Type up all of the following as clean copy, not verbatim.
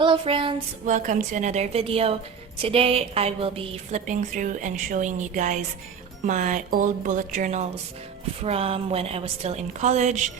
Hello friends, welcome to another video. Today I will be flipping through and showing you guys my old bullet journals from when I was still in college.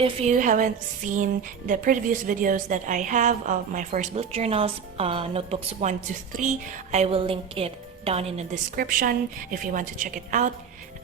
If you haven't seen the previous videos that I have of my first bullet journals, notebooks 1 to 3, I will link it down in the description if you want to check it out.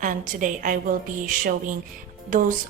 And today I will be showing those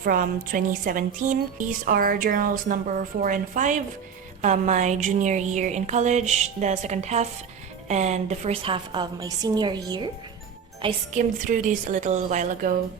from 2017. These are journals number 4 and 5. My junior year in college, the second half, and the first half of my senior year. I skimmed through these a little while ago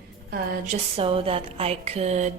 just so that I could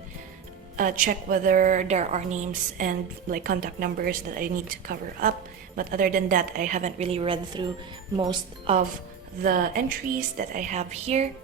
check whether there are names and like contact numbers that I need to cover up. But other than that, I haven't really read through most of the entries that I have here.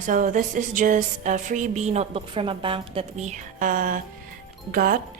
So this is just a freebie notebook from a bank that we got.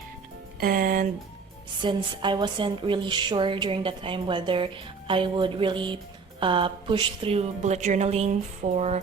And since I wasn't really sure during that time whether I would really push through bullet journaling for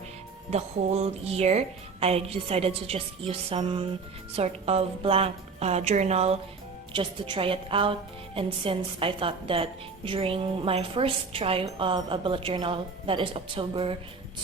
the whole year, I decided to just use some sort of blank journal just to try it out. And since I thought that during my first try of a bullet journal, that is October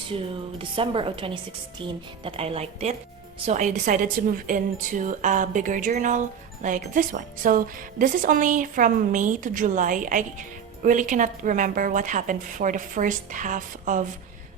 to December of 2016, that I liked it, so I decided to move into a bigger journal like this one. So this is only from May to July. I really cannot remember what happened for the first half of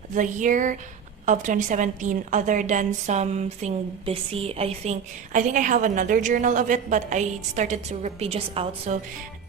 the year of 2017 other than something busy. I think I have another journal of it, but I started to rip pages out, so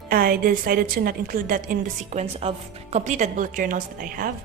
I decided to not include that in the sequence of completed bullet journals that I have.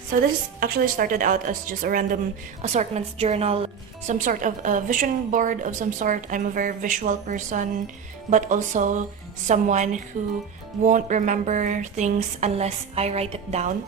So this actually started out as just a random assortments journal, some sort of a vision board of some sort. I'm a very visual person, but also someone who won't remember things unless I write it down.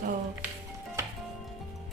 So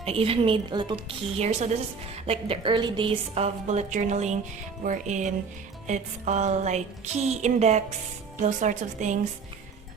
I even made a little key here. So this is like the early days of bullet journaling, wherein it's all like key, index, those sorts of things.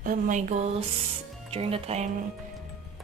My goals during the time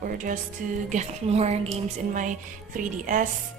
were just to get more games in my 3DS.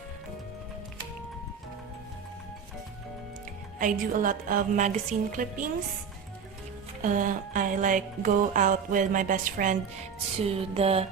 I do a lot of magazine clippings. I like go out with my best friend to the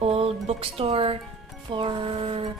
old bookstore for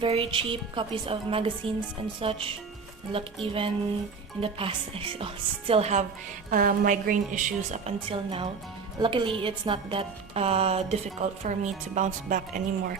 very cheap copies of magazines and such. Look, even in the past, I still have migraine issues up until now. Luckily, it's not that difficult for me to bounce back anymore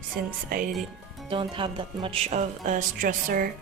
since I don't have that much of a stressor.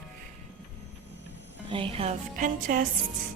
I have pen tests,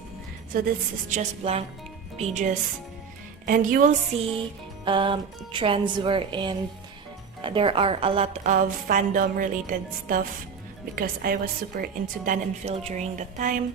so this is just blank pages, and you will see trends wherein there are a lot of fandom related stuff because I was super into Dan and Phil during that time.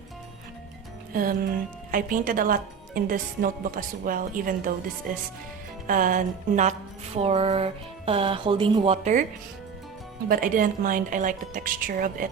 I painted a lot in this notebook as well, even though this is not for holding water, but I didn't mind. I like the texture of it,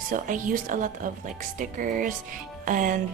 so I used a lot of like stickers, and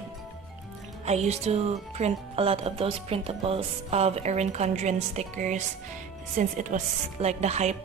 I used to print a lot of those printables of Erin Condren stickers since it was like the hype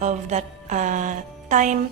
of that time,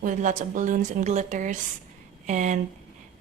with lots of balloons and glitters. And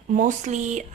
mostly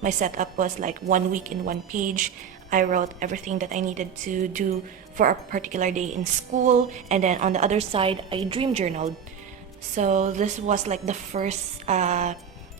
my setup was like 1 week in one page. I wrote everything that I needed to do for a particular day in school, and then on the other side I dream journaled. So this was like the first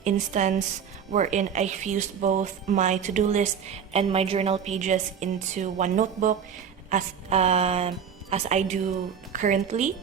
instance wherein I fused both my to-do list and my journal pages into one notebook as I do currently.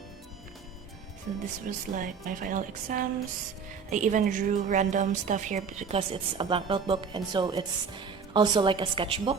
So this was like my final exams. I even drew random stuff here because it's a blank notebook, and so it's also like a sketchbook.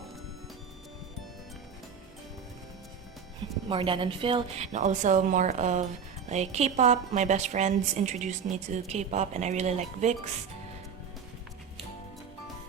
More Dan and Phil, and also more of like K-pop. My best friends introduced me to K-pop, and I really like VIX.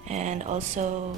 And also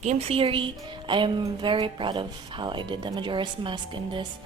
game theory. I am very proud of how I did the Majora's Mask in this.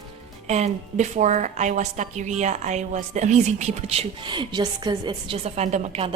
And before I was Takiria, I was the Amazing Pikachu, just because it's just a fandom account.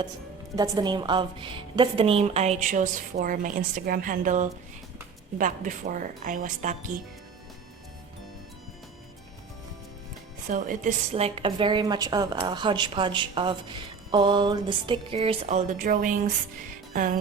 That's the name I chose for my Instagram handle back before I was Taki. So it is like a very much of a hodgepodge of all the stickers, all the drawings,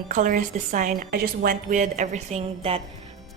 colors, design. I just went with everything that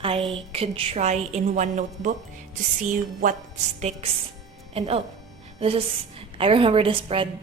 I could try in one notebook to see what sticks. And oh, I remember this spread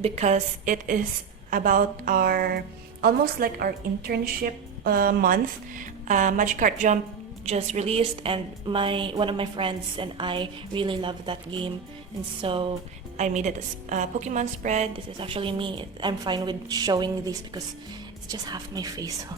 because it is about our, almost like our internship month. Magic Card Jump just released, and one of my friends and I really love that game, and so I made it a Pokemon spread. This is actually me. I'm fine with showing these because it's just half my face. So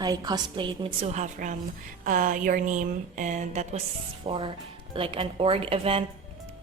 I cosplayed Mitsuha from Your Name, and that was for like an org event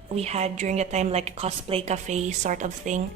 we had during the time, like cosplay cafe sort of thing.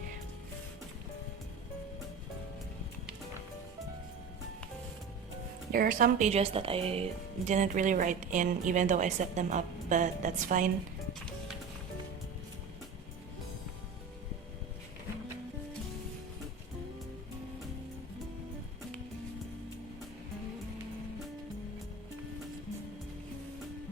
There are some pages that I didn't really write in, even though I set them up, but that's fine.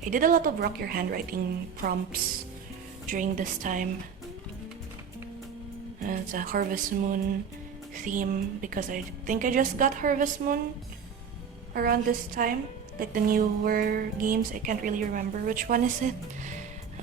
I did a lot of rock your handwriting prompts during this time. It's a Harvest Moon theme because I think I just got Harvest Moon around this time, like the newer games. I can't really remember which one is it.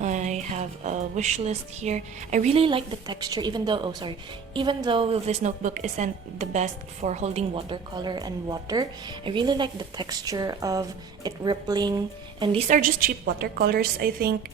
I have a wish list here. I really like the texture, even though this notebook isn't the best for holding watercolor and water. I really like the texture of it rippling, and these are just cheap watercolors, I think.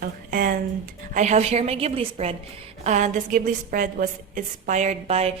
Oh, and I have here my Ghibli spread. This Ghibli spread was inspired by,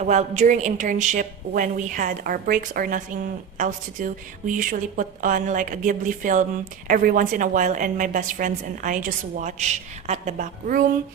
well, during internship when we had our breaks or nothing else to do, we usually put on like a Ghibli film every once in a while, and my best friends and I just watch at the back room.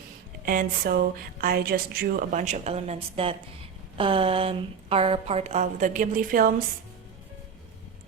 And so I just drew a bunch of elements that are part of the Ghibli films.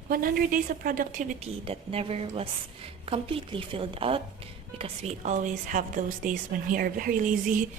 100 days of productivity that never was completely filled out because we always have those days when we are very lazy.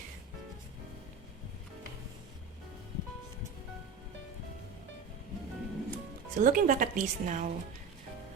So looking back at these now,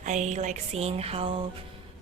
I like seeing how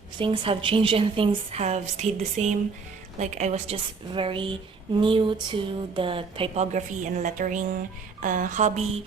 things have changed and things have stayed the same. Like I was just very new to the typography and lettering hobby,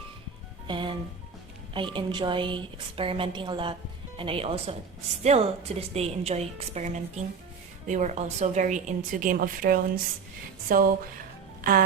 and I enjoy experimenting a lot, and I also still to this day enjoy experimenting. We were also very into Game of Thrones, so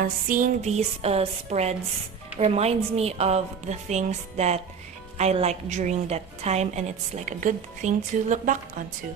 seeing these spreads reminds me of the things that I liked during that time, and it's like a good thing to look back onto.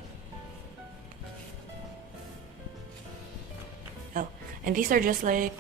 Oh, and these are just like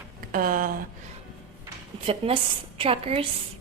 fitness trackers.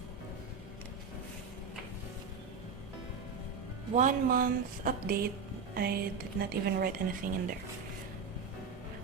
1 month update. I did not even write anything in there.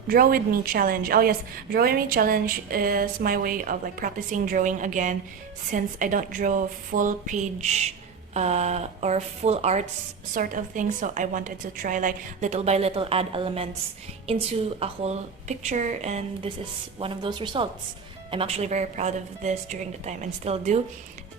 Draw with me challenge. Oh yes, draw with me challenge is my way of like practicing drawing again, since I don't draw full page or full arts sort of thing. So I wanted to try like little by little add elements into a whole picture, and this is one of those results. I'm actually very proud of this during the time and still do.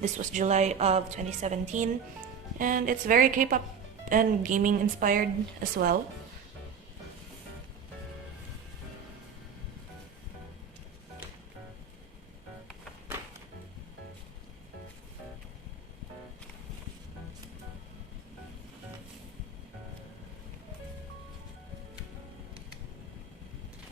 This was July of 2017, and it's very K-pop and gaming inspired as well.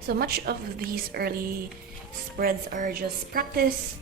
So much of these early spreads are just practice.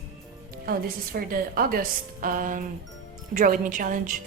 Oh, this is for the August Draw With Me challenge.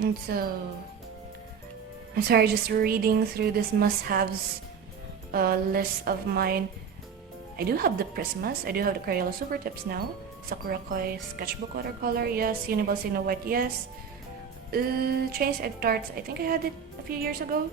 And so, I'm sorry, just reading through this must-haves list of mine. I do have the Prismas, I do have the Crayola Super Tips now, Sakura Koi Sketchbook Watercolor, yes, Uniball Signo White, yes. Chinese Egg Tarts, I think I had it a few years ago.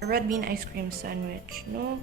A Red Bean Ice Cream Sandwich, no.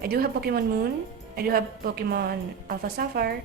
I do have Pokemon Moon, I do have Pokemon Alpha Sapphire.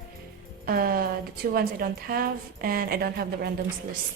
The two ones I don't have, and I don't have the randoms list.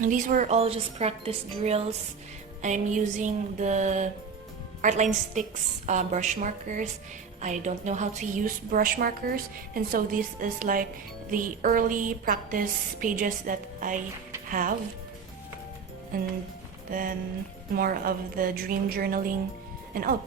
And these were all just practice drills. I'm using the Artline Sticks brush markers. I don't know how to use brush markers, and so this is like the early practice pages that I have. And then more of the dream journaling. And oh,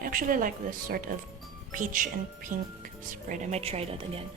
I actually like this sort of peach and pink spread. I might try that again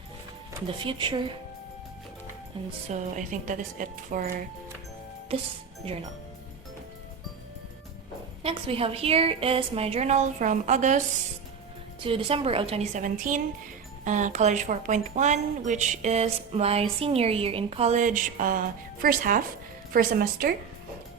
in the future. And so I think that is it for this journal. Next we have here is my journal from August to December of 2017, College 4.1, which is my senior year in college, first semester.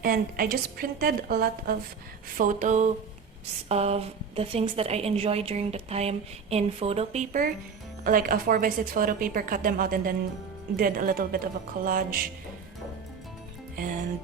And I just printed a lot of photos of the things that I enjoyed during the time in photo paper, like a 4x6 photo paper, cut them out and then did a little bit of a collage. And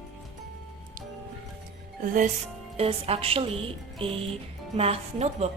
this is actually a math notebook.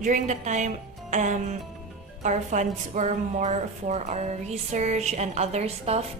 During the time, our funds were more for our research and other stuff,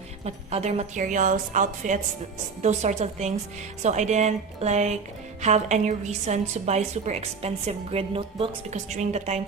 other materials, outfits, those sorts of things. So I didn't like have any reason to buy super expensive grid notebooks, because during the time,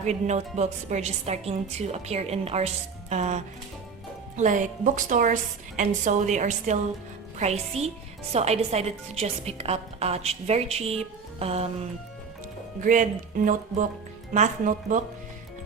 grid notebooks were just starting to appear in our like bookstores, and so they are still pricey. So I decided to just pick up a very cheap grid notebook, math notebook,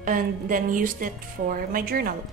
and then used it for my journal.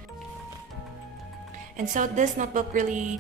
And so this notebook really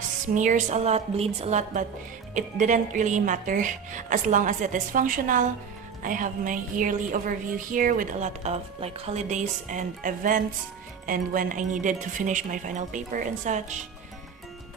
smears a lot, bleeds a lot, but it didn't really matter as long as it is functional. I have my yearly overview here with a lot of like holidays and events, and when I needed to finish my final paper and such.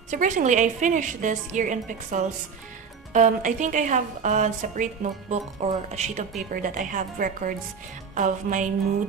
Surprisingly, I finished this year in pixels. I think I have a separate notebook or a sheet of paper that I have records of my mood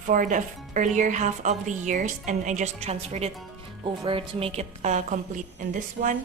for the earlier half of the years, and I just transferred it over to make it complete in this one.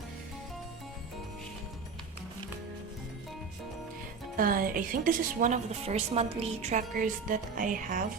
I think this is one of the first monthly trackers that I have,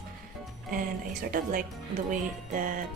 and I sort of like the way that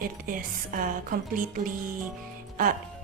it is completely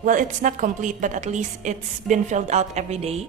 well, it's not complete, but at least it's been filled out every day.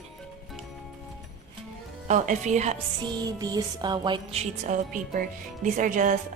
Oh, if you see these white sheets of paper, these are just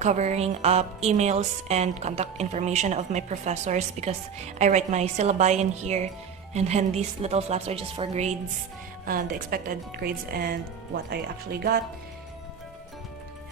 covering up emails and contact information of my professors, because I write my syllabi in here, and then these little flaps are just for grades, the expected grades and what I actually got.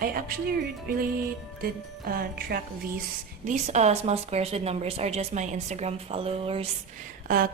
I actually really did track these small squares with numbers are just my Instagram followers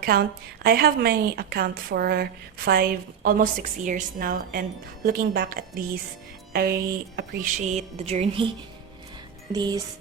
count. I have my account for almost 6 years now, and looking back at these, I appreciate the journey. These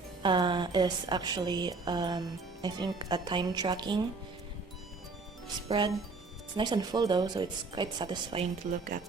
is actually I think a time tracking spread. It's nice and full though, so it's quite satisfying to look at.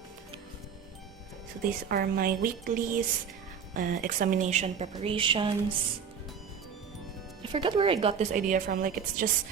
So these are my weeklies, examination preparations. I forgot where I got this idea from. Like, it's just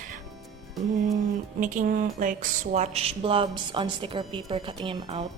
making like swatch blobs on sticker paper, cutting them out,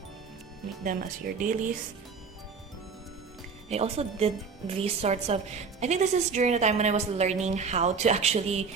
make them as your dailies. I also did these sorts of, I think this is during the time when I was learning how to actually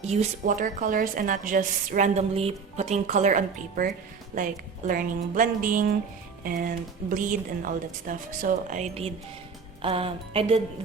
use watercolors and not just randomly putting color on paper, like learning blending and bleed and all that stuff. So I did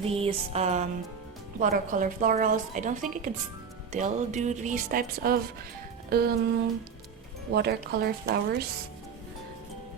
these watercolor florals. I don't think I could still do these types of watercolor flowers,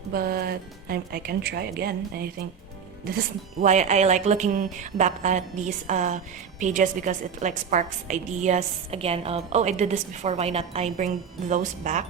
but I can try again. I think this is why I like looking back at these pages, because it like sparks ideas again of, oh, I did this before, why not I bring those back.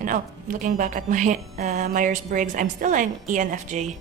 And oh, looking back at my Myers-Briggs, I'm still an ENFJ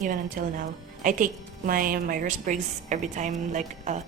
even until now. I take my Myers-Briggs every time like a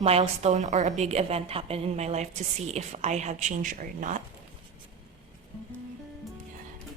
milestone or a big event happen in my life to see if I have changed or not.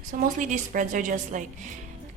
So mostly these spreads are just like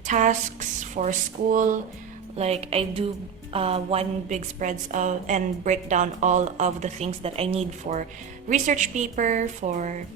tasks for school. Like I do one big spreads and break down all of the things that I need for research paper, for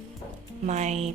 my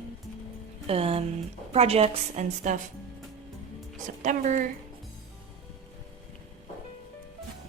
projects and stuff. September,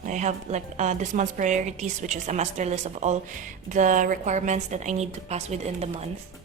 I have like this month's priorities, which is a master list of all the requirements that I need to pass within the month.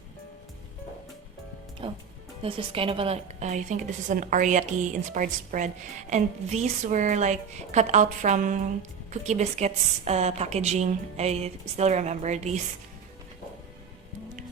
This is kind of a, like, I think this is an Ariete inspired spread. And these were like cut out from Cookie Biscuits packaging. I still remember these.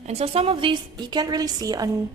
And so some of these you can't really see on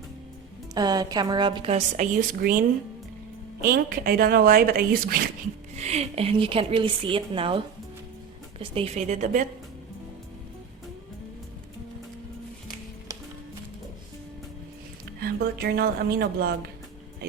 camera because I use green ink. I don't know why, but I use green ink. And you can't really see it now because they faded a bit. Bullet journal amino blog. I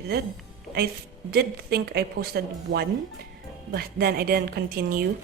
did think I posted one, but then I didn't continue.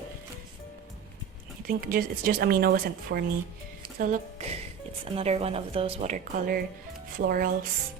I think it's just amino wasn't for me. So look, it's another one of those watercolor florals.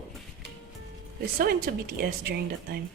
I was so into BTS during that time.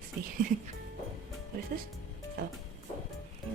Let's see. What is this? Oh,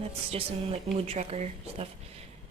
that's just some like mood tracker stuff.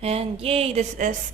And yay, this is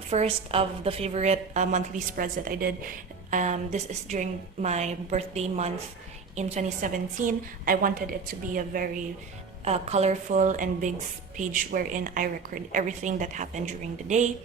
first of the favorite monthly spreads that I did. This is during my birthday month in 2017. I wanted it to be a very colorful and big page wherein I record everything that happened during the day.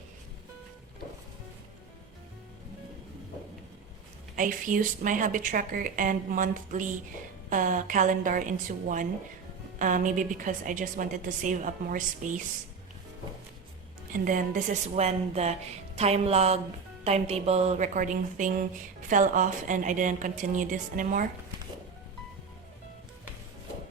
I fused my habit tracker and monthly calendar into one, maybe because I just wanted to save up more space. And then this is when the timetable recording thing fell off and I didn't continue this anymore.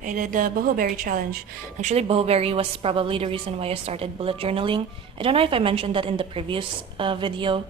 I did the Bohoberry challenge. Actually, Bohoberry was probably the reason why I started bullet journaling. I don't know if I mentioned that in the previous video,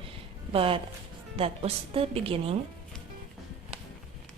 but that was the beginning.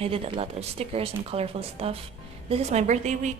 I did a lot of stickers and colorful stuff. This is my birthday week.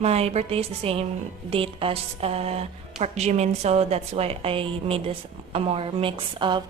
My birthday is the same date as Park Jimin, so that's why I made this a more mix of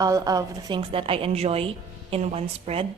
all of the things that I enjoy in one spread.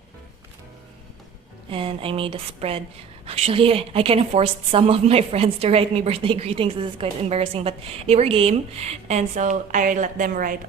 And I made a spread. Actually, I kind of forced some of my friends to write me birthday greetings. This is quite embarrassing, but they were game, and so I let them write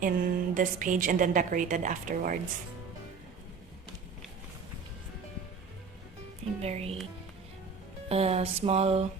in this page and then decorated afterwards. Very small.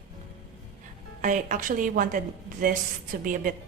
I actually wanted this to be a bit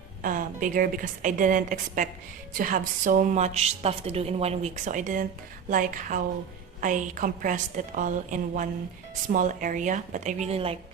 bigger because I didn't expect to have so much stuff to do in 1 week, so I didn't like how I compressed it all in one small area, but I really like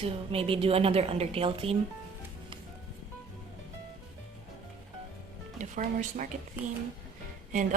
to maybe do another Undertale theme. The Farmer's Market theme. And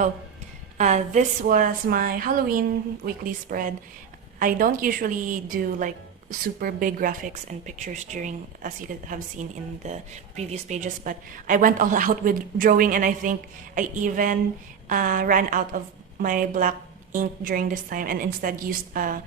this was my Halloween weekly spread. I don't usually do like super big graphics and pictures during, as you have seen in the previous pages, but I went all out with drawing, and I think I even ran out of my black ink during this time and instead used a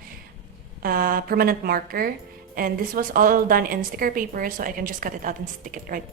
permanent marker, and this was all done in sticker paper, so I can just cut it out and stick it right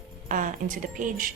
into the page.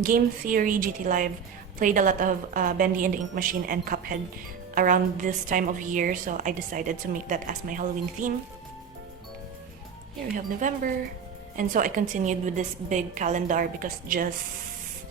Game Theory GT Live, played a lot of Bendy and the Ink Machine and Cuphead around this time of year, so I decided to make that as my Halloween theme. Here we have November, and so I continued with this big calendar because just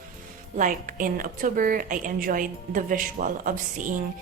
like in October, I enjoyed the visual of seeing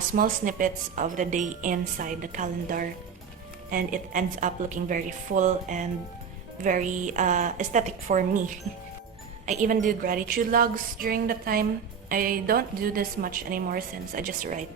small snippets of the day inside the calendar, and it ends up looking very full and very aesthetic for me. I even do gratitude logs during the time. I don't do this much anymore since I just write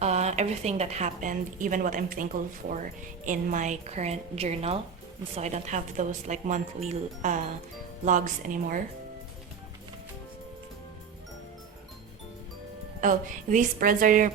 everything that happened, even what I'm thankful for in my current journal, and so I don't have those like monthly logs anymore. Oh, these spreads are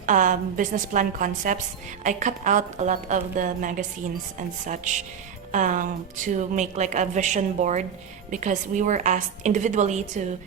business plan concepts. I cut out a lot of the magazines and such to make like a vision board because we were asked individually to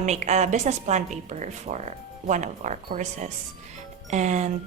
make a business plan paper for one of our courses, and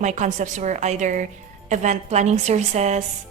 my concepts were either event planning services,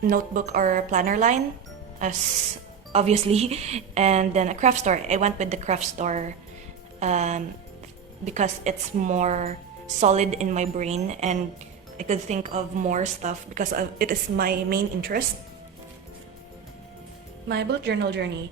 notebook or planner line, as obviously, and then a craft store. I went with the craft store because it's more solid in my brain and I could think of more stuff because it is my main interest. My bullet journal journey.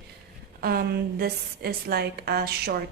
This is like a short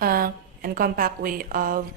and compact way of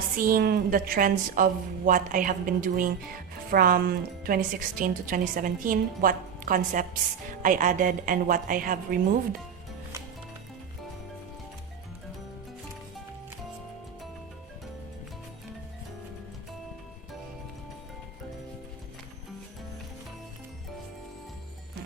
seeing the trends of what I have been doing from 2016 to 2017, what concepts I added and what I have removed.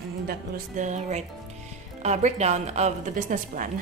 And that was the right breakdown of the business plan.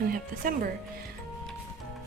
We have December.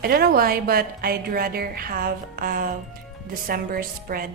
I don't know why, but I'd rather have a December spread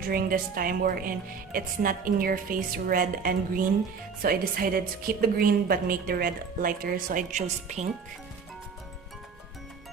during this time wherein it's not in your face red and green. So I decided to keep the green but make the red lighter, so I chose pink.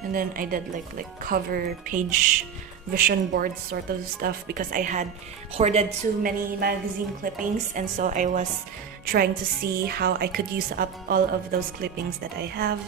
And then I did like cover page vision board sort of stuff because I had hoarded too many magazine clippings, and so I was trying to see how I could use up all of those clippings that I have.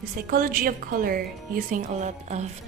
The psychology of color, using a lot of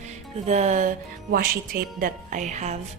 the washi tape that I have.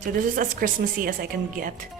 So this is as Christmassy as I can get,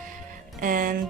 and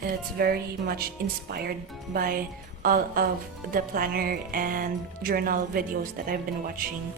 it's very much inspired by all of the planner and journal videos that I've been watching.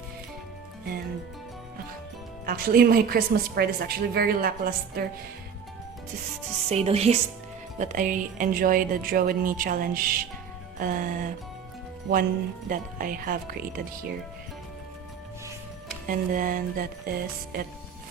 And actually my Christmas spread is actually very lackluster, to say the least, but I enjoy the Draw With Me challenge one that I have created here. And then that is it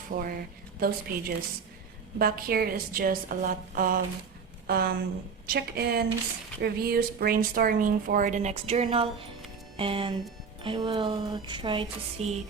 for those pages. Back here is just a lot of check-ins, reviews, brainstorming for the next journal, and I will try to see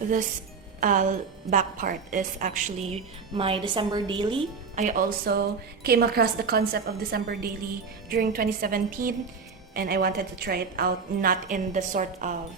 this back part is actually my December daily. I also came across the concept of December daily during 2017, and I wanted to try it out, not in the sort of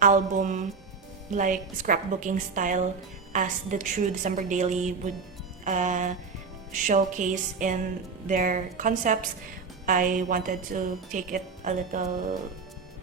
album like scrapbooking style as the true December daily would showcase in their concepts. I wanted to take it a little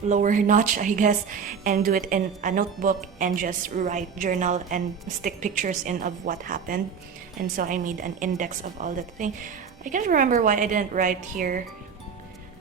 lower notch, I guess, and do it in a notebook and just write journal and stick pictures in of what happened. And so I made an index of all that thing. I can't remember why I didn't write here,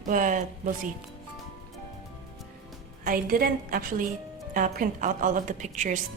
but we'll see. I didn't actually print out all of the pictures.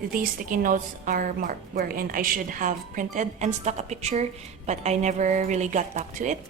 These sticky notes are marked wherein I should have printed and stuck a picture, but I never really got back to it.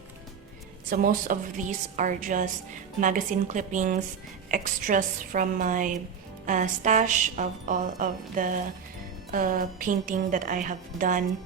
So most of these are just magazine clippings, extras from my stash of all of the painting that I have done.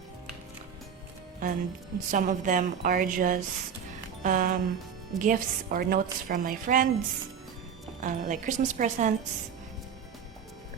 And some of them are just gifts or notes from my friends, like Christmas presents,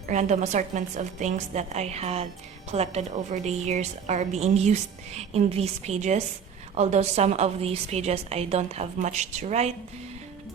random assortments of things that I had collected over the years are being used in these pages. Although some of these pages I don't have much to write,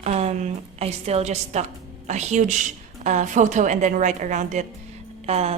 I still just stuck a huge photo and then write around it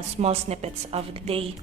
small snippets of the day.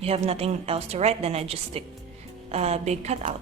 You have nothing else to write, then I just stick a big cutout,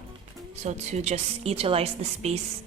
so to just utilize the space.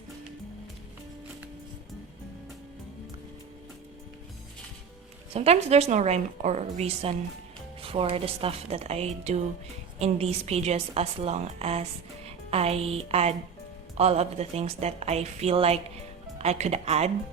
Sometimes there's no rhyme or reason for the stuff that I do in these pages, as long as I add all of the things that I feel like I could add,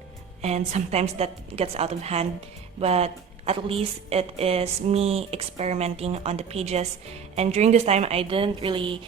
and sometimes that gets out of hand, but at least it is me experimenting on the pages. And during this time I didn't really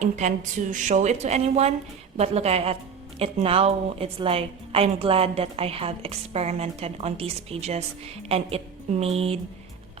intend to show it to anyone, but look at it now. It's like I'm glad that I have experimented on these pages, and it made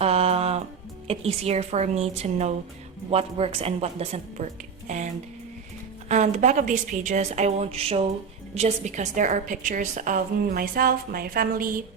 it easier for me to know what works and what doesn't work. And on the back of these pages I won't show, just because there are pictures of myself, my family,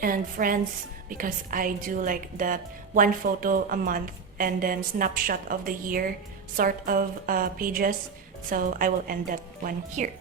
and friends, because I do like that one photo a month and then snapshot of the year sort of pages. So I will end that one here.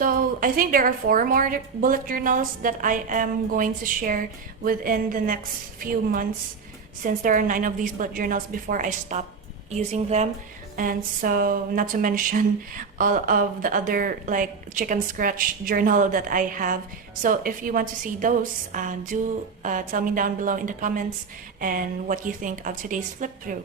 So I think there are 4 more bullet journals that I am going to share within the next few months, since there are 9 of these bullet journals before I stop using them. And so, not to mention all of the other like chicken scratch journal that I have. So if you want to see those, do tell me down below in the comments and what you think of today's flip through.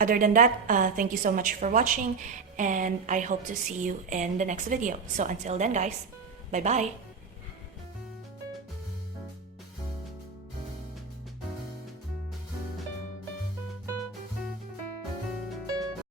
Other than that, thank you so much for watching, and I hope to see you in the next video. So until then guys, bye bye.